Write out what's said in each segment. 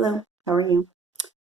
Hello, how are you?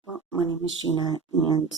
Well, my name is Gina, and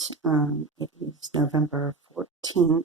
it is November 14th,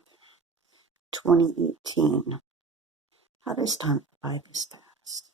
2018. How does time go by this fast?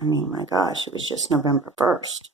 I mean, my gosh, it was just November 1st.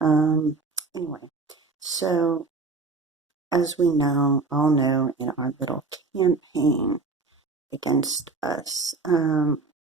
Um, anyway, so as we all know in our little campaign against us,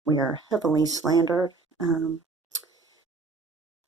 we are heavily slandered.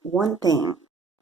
One thing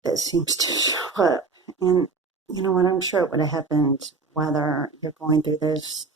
that seems to show up, and you know what, I'm sure it would have happened whether you're going through this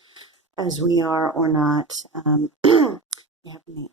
as we are or not. You have me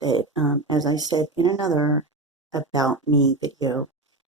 that, as I said in another About Me video,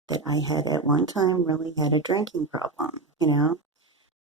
that I had at one time really had a drinking problem,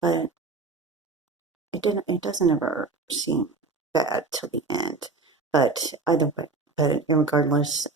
but it doesn't ever seem bad till the end. But either way, but regardless,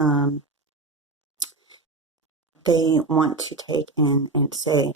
they want to take in and say,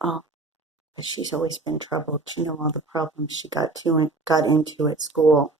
oh, but she's always been troubled. You know all the problems she got into at school.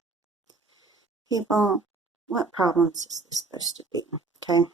People, what problems is this supposed to be? Okay,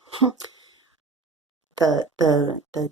the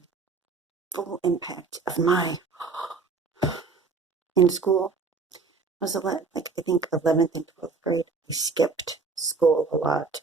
full impact of my in school was like I think 11th and 12th grade. I skipped school a lot.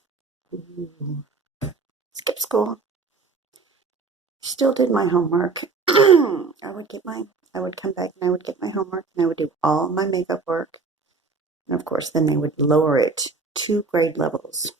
Ooh. Skip school. Still did my homework. I would come back and I would get my homework and I would do all my makeup work. And of course, then they would lower it 2 grade levels.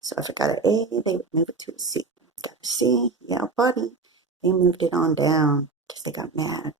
So if I got an A, they would move it to a C. Got a C, yeah, buddy. They moved it on down because they got mad.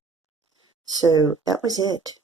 So that was it.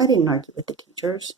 I didn't argue with the teachers.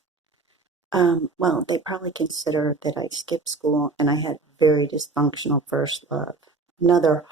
Well, they probably consider that I skipped school and I had very dysfunctional first love. Another,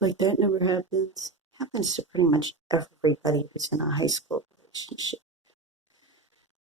like that never happens. Happens to pretty much everybody who's in a high school relationship.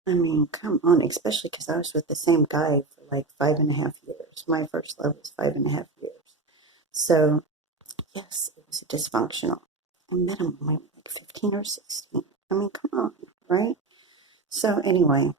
I mean, come on, especially because I was with the same guy for like 5.5 years. My first love was 5.5 years. So, yes, it was dysfunctional. I met him when I was like 15 or 16. I mean, come on, right? So, anyway,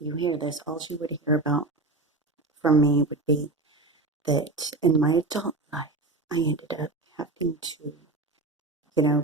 you hear this, all you would hear about from me would be that in my adult life, I ended up having to,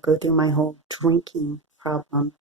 go through my whole drinking problem.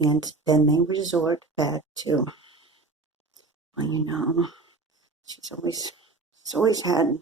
And then they resort back to, well, she's always had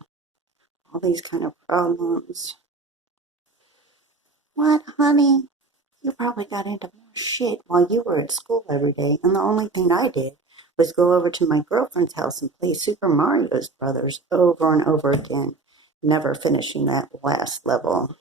all these kind of problems. What, honey? You probably got into more shit while you were at school every day, and the only thing I did was go over to my girlfriend's house and play Super Mario Brothers over and over again, never finishing that last level.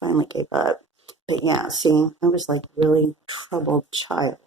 Finally gave up. But yeah, see, I was like really troubled child.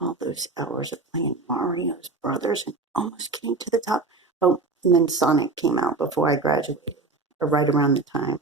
All those hours of playing Mario's Brothers and almost getting to the top. Oh, and then Sonic came out before I graduated, or right around the time,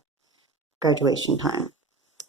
graduation time.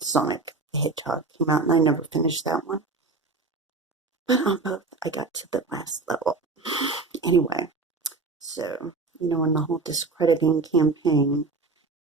Sonic the Hedgehog came out, and I never finished that one. But on both, I got to the last level. Anyway, so, in the whole discrediting campaign,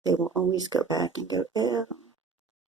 they will always go back and go, oh,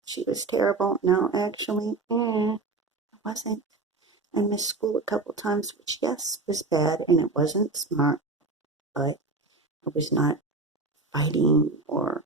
she was terrible. No, actually, I wasn't. I missed school a couple times, which, yes, was bad, and it wasn't smart, but I was not fighting or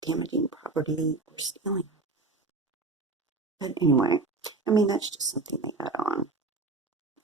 damaging property or stealing. But anyway, I mean, that's just something they add on.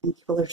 And people are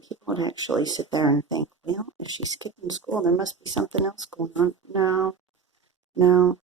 people would actually sit there and think, well, if she's skipping school, there must be something else going on. No, no.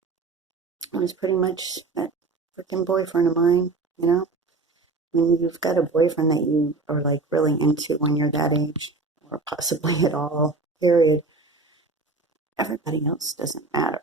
It was pretty much that freaking boyfriend of mine, When you've got a boyfriend that you are like really into when you're that age, or possibly at all, period, everybody else doesn't matter.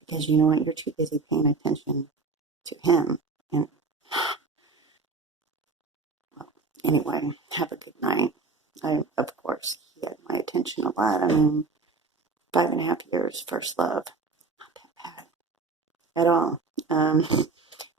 Because you know what? You're too busy paying attention to him. And well, anyway, have a good night. Of course, he had my attention a lot. I mean, 5.5 years, first love, not that bad at all.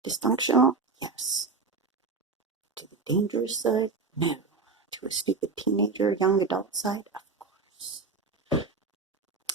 Dysfunctional, yes. To the dangerous side, no. To a stupid teenager, young adult side, of course.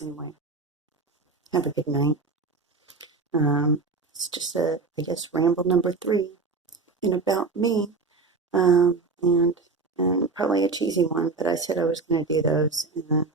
Anyway, have a good night. It's just I guess, ramble number 3 in About Me. And and probably a cheesy one, but I said I was going to do those. And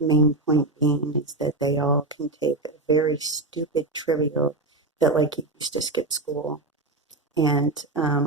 the main point being is that they all can take a very stupid, trivial, that like you used to skip school and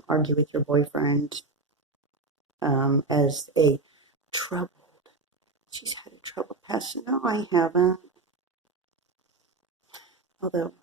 argue with your boyfriend as a troubled. She's had a troubled past. No, I haven't. Although,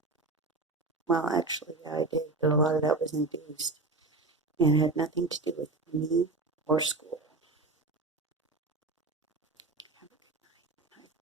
well, actually, yeah, I did, but a lot of that was induced and had nothing to do with me or school.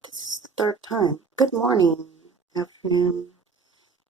This is the third time. Good morning, afternoon,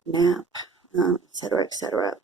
nap, etc., etc.